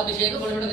अभिषेक बड़े बड़े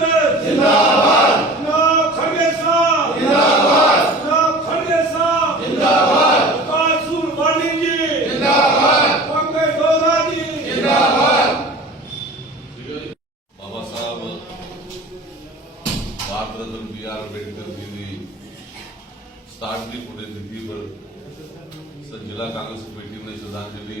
जिला कांग्रेस कमेटी ने श्रद्धांजलि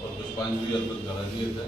और पुष्पांजलि अर्पित करा दी है।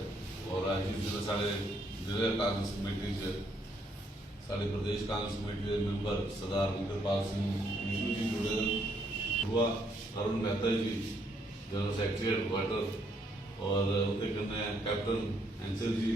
और आज जिले साढ़े जिला कांग्रेस कमेटी से साढ़े प्रदेश कांग्रेस कमेटी के मेंबर सरदार विक्रपाल सिंह नीतू जी जुड़े हुआ, अरुण मेहता जी जनरल सेक्रेटरी हेडक्वार्टर और उनके कन्ने कैप्टन एंसल जी,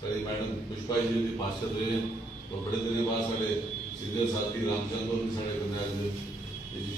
साड़ी मैडम पुष्पा जी की पार्षद रहे हैं। और बड़े दिन बाद साढ़े सीनियर साथी रामचंद्र और साढ़े कन्ने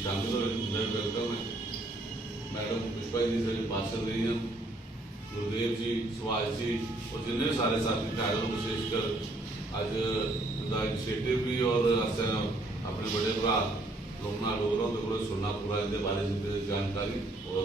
शामिल हुए। वेलकम है मैडम पुष्पा जी साढ़े पार्षद रही हैं, गुरुदेव जी, सुभाष जी और जिन्हें सारे साथी थे, विशेषकर अज इनिशिएटिव भी और अपने बड़े भरा लोकनाथ डोगरा को सुनना पूरा इनके बारे जानकारी। और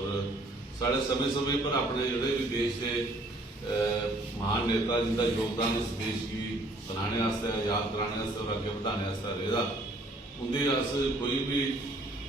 साढ़े समय समय पर अपने जोड़े भी देश के महान नेता जिनका योगदान इस देश की बनाने याद कराने और अगे बढ़ाने रहेगा, उनकी अस कोई भी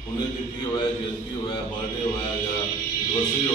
पुण्यतिथि हो, जयंती हो, बर्थडे हो या एनिवर्सरी हो,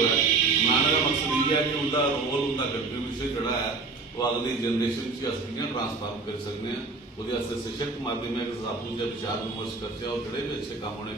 मनाने का मकसद ये है कि उनका रोल उनका कंट्रीब्यूशन जोड़ा है वो अगली जनरेशन से अस कि ट्रांसफॉर्म कर सकते हैं। वो सशक्त माध्यम है कि आपू जब विचार विमर्श करते और जोड़े भी अच्छे काम होने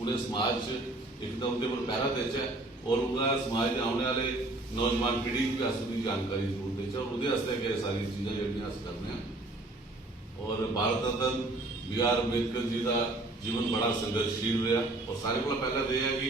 उन्हें समाज एक तो उनके ऊपर पहरा देचा और उनका समाज के आने वाले नौजवान पीढ़ी की अस जानकारी जरूर देचा और वो सारी चीज़ें जो करने हैं। और भारत रत्न B.R. अम्बेडकर जी का जीवन बड़ा संघर्षशील रहा और सारे को पहला तो यह है कि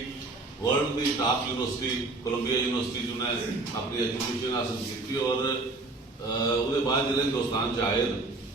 वर्ल्ड की टॉप यूनिवर्सिटी कोलंबिया यूनिवर्सिटी जिन्हें अपनी एजुकेशन हासिल की और उसके बाद जिले हिंदुस्तान च आए,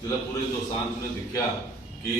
जिला पूरे हिंदुस्तान ने देखा कि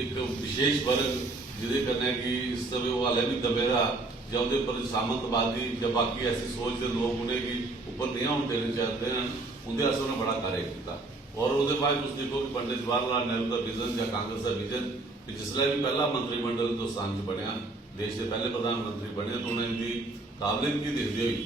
एक विशेष वर्ग जिदे करने की इस समय वो हाले भी दबेगा या उनके पर सामंतवादी या बाकी ऐसी सोच के लोग उन्हें कि ऊपर नहीं हम देने चाहते हैं, उनके असर ने बड़ा कार्य किया। और उसके बाद कुछ देखो कि पंडित जवाहरलाल नेहरू का विजन या कांग्रेस का विजन कि जिसले भी पहला मंत्रिमंडल हिंदुस्तान च बनया, देश के पहले प्रधानमंत्री बने तो उन्हें इनकी काबिलियत की देखते हुई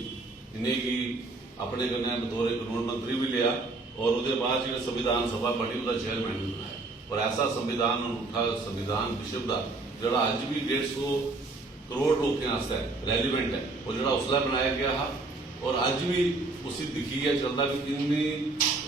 इन्हें की अपने कन्ने बतौर कानून मंत्री भी लिया और उसके बाद जो संविधान सभा बनी उसका चेयरमैन भी बनाया। और ऐसा संविधान उठा संविधान विश्व का जोड़ा अज भी 150 करोड़ लोगों रेलीवेंट है और जो उसला बनाया गया है और अज भी उसी दिखी है चलता भी किन्नी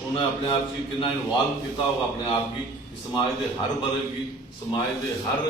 उन्हें अपने आप से कितना इन्वॉल्व किया होगा अपने आप की समाज के हर वर्ग की, समाज के हर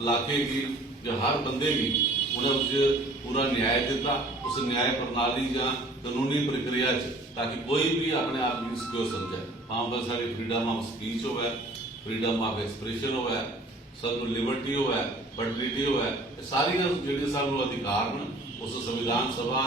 इलाके की या हर बंदे की उन्हें उस पूरा न्याय दिता उस न्याय प्रणाली या कानूनी प्रक्रिया ताकि कोई भी अपने आप की सिक्योर समझे। वहां पर सारी फ्रीडम ऑफ स्पीच हो, फ्रीडम ऑफ एक्सप्रेशन हो, सब लिबर्टी हो, फर्टिलिटी हो, सारी जो सानू अधिकार न उस संविधान सभा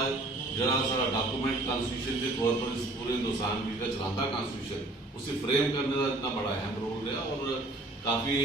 जरा सारा डॉक्यूमेंट कॉन्स्टिट्यूशन के तौर पर इस पूरे हिंदुस्तान की चलाता कॉन्स्टिट्यूशन उसे फ्रेम करने का इतना बड़ा अहम रोल रहा और काफी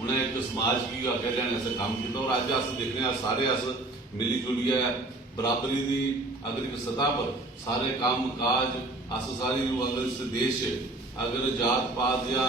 उन्हें एक समाज की कह ऐसे काम किया। और अज अस देखने सारे अस मिली जुलिए बराबरी की अगर एक सतह पर सारे काम काज अस सारी अगर इस देश अगर जात पात या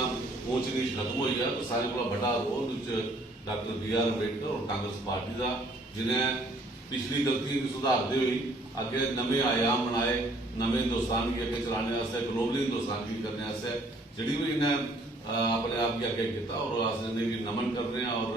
ऊंच नीच खत्म हुई है तो सारे को बड़ा रोल डॉक्टर B.R. अम्बेडकर और कांग्रेस पार्टी का जिन्हें पिछली गलती सुधारते हुए अगे नवे आयाम बनाए, नवे हिंदुस्तान की अगे चलाने ग्लोबली हिंदुस्तान की करने जी भी इन्हें अपने आप की अगे किया और अस इन्हें भी नमन कर रहे हैं। और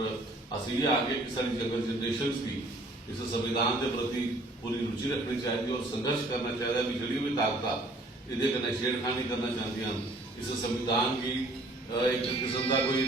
अस ये आगे कि सारी यंगर जनरेशन की इस संविधान के प्रति पूरी रुचि रखनी चाहिए और संघर्ष करना चाहिए भी जी भी ताकत इहदे कन्नै छेड़खानी करना चाहदियां इस संविधान की एक किस्म का कोई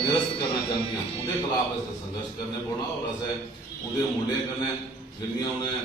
निरस्त करना चाहदियां उहदे खिलाफ असें संघर्ष करने पौना और असें उहदे मुल्लें कन्नै जिहड़ियां उ'नें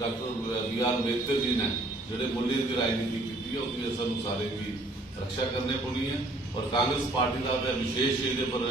डॉक्टर BR अम्बेडकर जी ने जिहड़े मुल्लें दी राजनीति कीती है उसकी सानूं सारे की रक्षा करने पौनी है। और कांग्रेस पार्टी का तो विशेष इहदे पर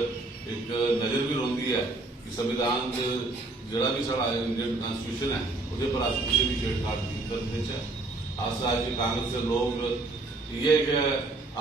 एक नज़र भी रहिंदी है कि संविधान जिहड़ा भी साडा इंडियन कॉन्स्टिट्यूशन है उसदे पर अस किसी भी छेड़छाड़ नहीं करने अस अज कांग्रेस के लोग ये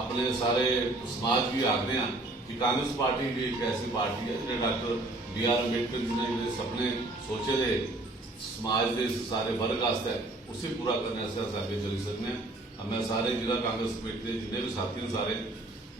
अपने सारे समाज भी आखने हैं कि कांग्रेस पार्टी भी एक ऐसी पार्टी है जिन्हें डॉक्टर BR अम्बेडकर जी ने जो सपने सोचे थे समाज के सारे वर्ग वास्ते उसे पूरा करने से आगे चली सकते हैं। मैं सारे जिला कांग्रेस कमेटी के जिन्हें भी साथी हैं सारे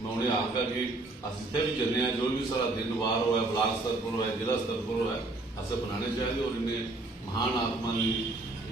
मैं उन्हें आखा कि अस इतने भी चलने हैं जो भी सारा दिन वार हो ब्लाक स्तर पर हो जिला स्तर पर हो असें बनाने चाहिए और इन्हें महान आत्मा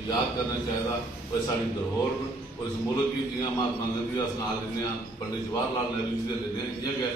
याद करना चाहिए और साड़ी धरोहर और इस मुल्क की जियां महात्मा गांधी का नाल लेने पंडित जवाहरलाल नेहरू जी के लेने इं गै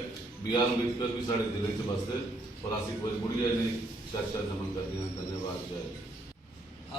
BR अम्बेडकर भी साढ़े जिले च बसते और असी कोई मुड़िया इन्हें चर्चा नमन करते हैं। धन्यवाद। जय।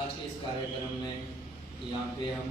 आज के इस कार्यक्रम में यहाँ पे हम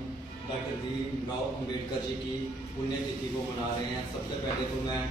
डॉक्टर भीमराव अम्बेडकर जी की पुण्यतिथि को मना रहे हैं। सबसे पहले तो मैं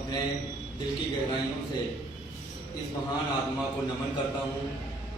अपने दिल की गहराइयों से इस महान आत्मा को नमन करता हूँ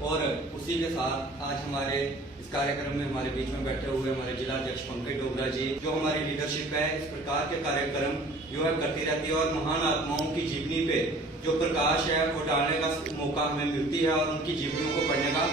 और उसी के साथ आज हमारे इस कार्यक्रम में हमारे बीच में बैठे हुए हमारे जिला अध्यक्ष पंकज डोगरा जी जो हमारी लीडरशिप है इस प्रकार के कार्यक्रम जो है करती रहती है और महान आत्माओं की जीवनी पे जो प्रकाश है वो डालने का मौका हमें मिलती है और उनकी जीवनियों को पढ़ने का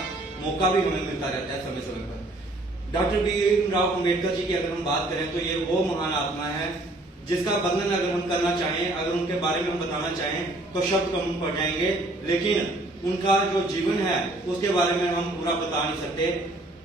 मौका भी हमें मिलता रहता है समय समय पर। डॉक्टर भीमराव अम्बेडकर जी की अगर हम बात करें तो ये वो महान आत्मा है जिसका वर्णन अगर हम करना चाहें अगर उनके बारे में हम बताना चाहें तो शब्द कम पड़ जाएंगे, लेकिन उनका जो जीवन है उसके बारे में हम पूरा बता नहीं सकते।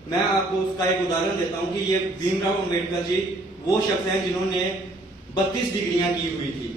मैं आपको उसका एक उदाहरण देता हूं कि ये भीमराव अम्बेडकर जी वो शख्स हैं जिन्होंने 32 डिग्रियां की हुई थी।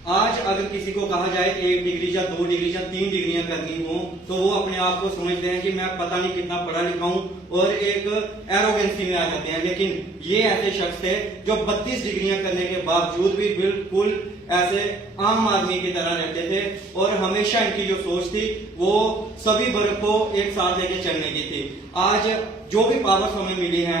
आज अगर किसी को कहा जाए 1 डिग्री या 2 डिग्री या 3 डिग्रियां करनी हो तो वो अपने आप को समझते हैं कि मैं पता नहीं कितना पढ़ा लिखा हूं और एक एरोगेंसी में आ जाते हैं। लेकिन ये ऐसे शख्स थे जो 32 डिग्रियां करने के बावजूद भी बिल्कुल ऐसे आम आदमी की तरह रहते थे और हमेशा इनकी जो सोच थी वो सभी वर्ग को एक साथ लेके चलने की थी। आज जो भी पावर्स हमें मिली हैं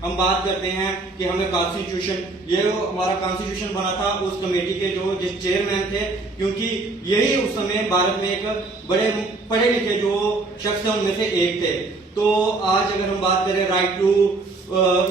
हम बात करते हैं कि हमें कॉन्स्टिट्यूशन ये हमारा कॉन्स्टिट्यूशन बना था उस कमेटी के जो चेयरमैन थे क्योंकि यही उस समय भारत में एक बड़े पढ़े लिखे जो शख्स थे उनमें से एक थे। तो आज अगर हम बात करें राइट टू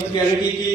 इक्वालिटी की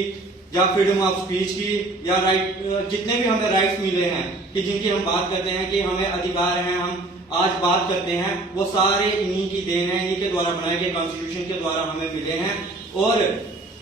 या फ्रीडम ऑफ स्पीच की या राइट जितने भी हमें राइट्स मिले हैं कि जिनकी हम बात करते हैं कि हमें अधिकार हैं हम आज बात करते हैं वो सारे इन्हीं की देन है, इन्हीं के द्वारा बनाए गए कॉन्स्टिट्यूशन के द्वारा हमें मिले हैं। और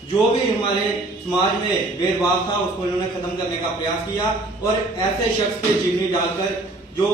जो भी हमारे समाज में भेदभाव था उसको इन्होंने खत्म करने का प्रयास किया और ऐसे शख्स के जीवनी डालकर जो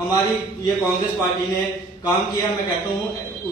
हमारी ये कांग्रेस पार्टी ने काम किया मैं कहता हूँ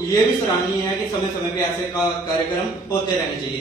ये भी सराहनीय है कि समय समय पे ऐसे कार्यक्रम होते रहने चाहिए।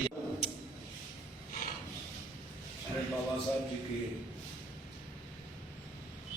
बाबा साहब जी के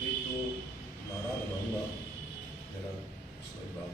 एक तो नारा लगाऊंगा मेरा उसका जवाब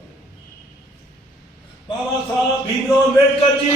बाबा साहब भीमराव अम्बेडकर जी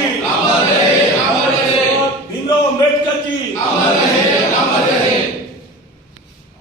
भीमराव अम्बेडकर जी।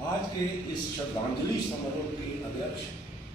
आज के इस श्रद्धांजलि समारोह के अध्यक्ष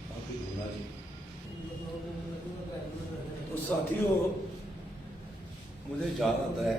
पंकज डोगरा जी। तो साथियों मुझे याद आता है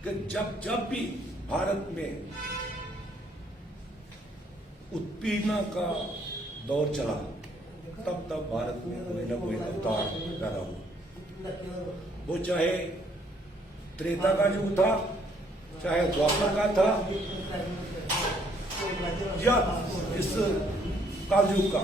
कि जब भी भारत में उत्पीड़न का दौर चला तब भारत में कोई ना कोई अवतार पैदा हुआ। वो चाहे त्रेता का युग था चाहे द्वापर का था या इस कलयुग का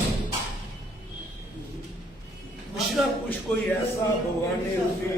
कुछ ना कुछ कोई ऐसा भगवान ने रूपी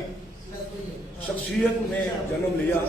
शख्सियत ने जन्म लिया।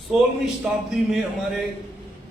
16वीं शताब्दी में हमारे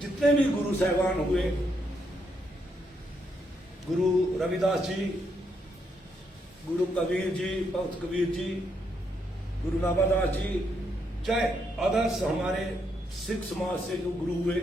जितने भी गुरु साहिबान हुए, गुरु रविदास जी, गुरु कबीर जी, भक्त कबीर जी, गुरु नाभादास जी, चाहे अदर्स हमारे सिख समाज से जो गुरु हुए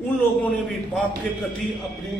उन लोगों ने भी बाप के प्रति अपनी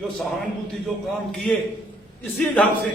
जो सहानुभूति जो काम किए इसी ढंग से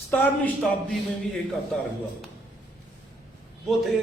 17वीं शताब्दी में भी एक अवतार हुआ। वो थे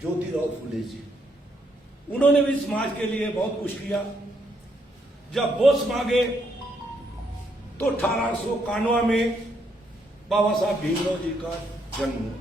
ज्योतिराव फुले जी। उन्होंने भी समाज के लिए बहुत कुछ किया। जब बोस मांगे तो 1891 में बाबा साहब भीमराव जी का जन्म हुआ।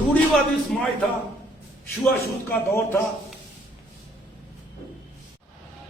रूढ़िवादी समाज था, छुआछूत का दौर था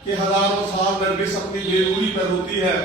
कि हजारों साल गर्भिश अपनी बेरूरी पर होती है,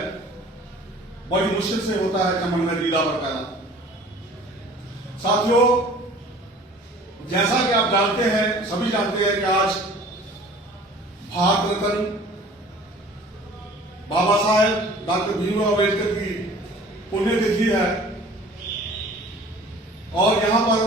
बड़ी मुश्किल से होता है चमन में दीदा बरकरार। साथियों, जैसा कि आप जानते हैं, सभी जानते हैं कि आज भारत रत्न बाबा साहेब डॉक्टर भीमराव अम्बेडकर की पुण्यतिथि है और यहां पर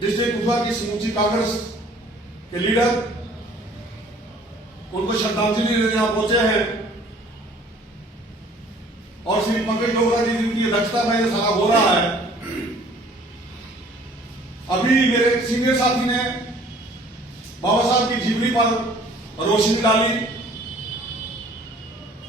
डिस्ट्रिक्ट गुफा की समूची कांग्रेस के लीडर उनको श्रद्धांजलि देने यहां पहुंचे हैं और श्री पंकज डोगरा जी जिनकी अध्यक्षता में यह सारा हो रहा है। अभी मेरे सीनियर साथी ने बाबा साहब की जीवनी पर रोशनी डाली।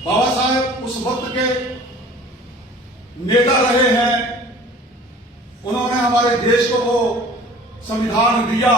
बाबा साहब उस वक्त के नेता रहे हैं, उन्होंने हमारे देश को वो संविधान दिया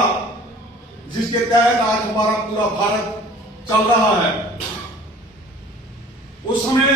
जिसके तहत आज हमारा पूरा भारत चल रहा है। उस समय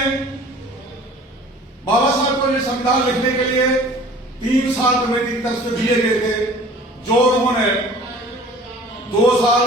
बाबा साहब को ये संविधान लिखने के लिए 3 साल कमेटी की तरफ से दिए गए थे, जो उन्होंने 2 साल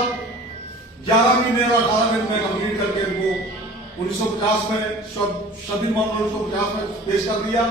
11 महीने और 18 दिन में कंप्लीट करके इनको 1950 में 26 नवंबर 1950 में पेश कर दिया।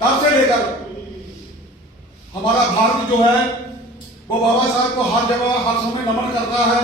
तब से लेकर हमारा भारत जो है वो बाबा साहब को हर जगह हर समय नमन करता है।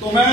तो मैं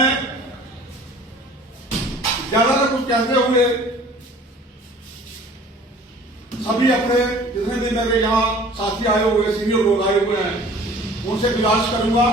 ज्यादा कुछ कहते हुए सभी अपने जितने भी मेरे यहाँ साथी आए हुए, सीनियर लोग आए हुए हैं, उनसे गुजारिश करूंगा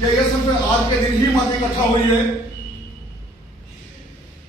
कि ये सिर्फ आज के दिन ही मत इकट्ठा हुई है।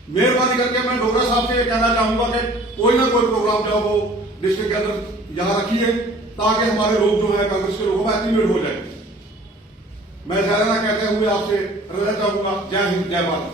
मेहरबानी करके मैं डोगरा साहब से ये कहना चाहूंगा कि कोई ना कोई प्रोग्राम जो वो डिस्ट्रिक्ट के अंदर यहाँ रखिए ताकि हमारे लोग जो है कांग्रेस के लोगों में एक्टिवेट हो जाए। मैं ज्यादा ना कहते हुए आपसे रजा चाहूंगा। जय हिंद, जय भारत।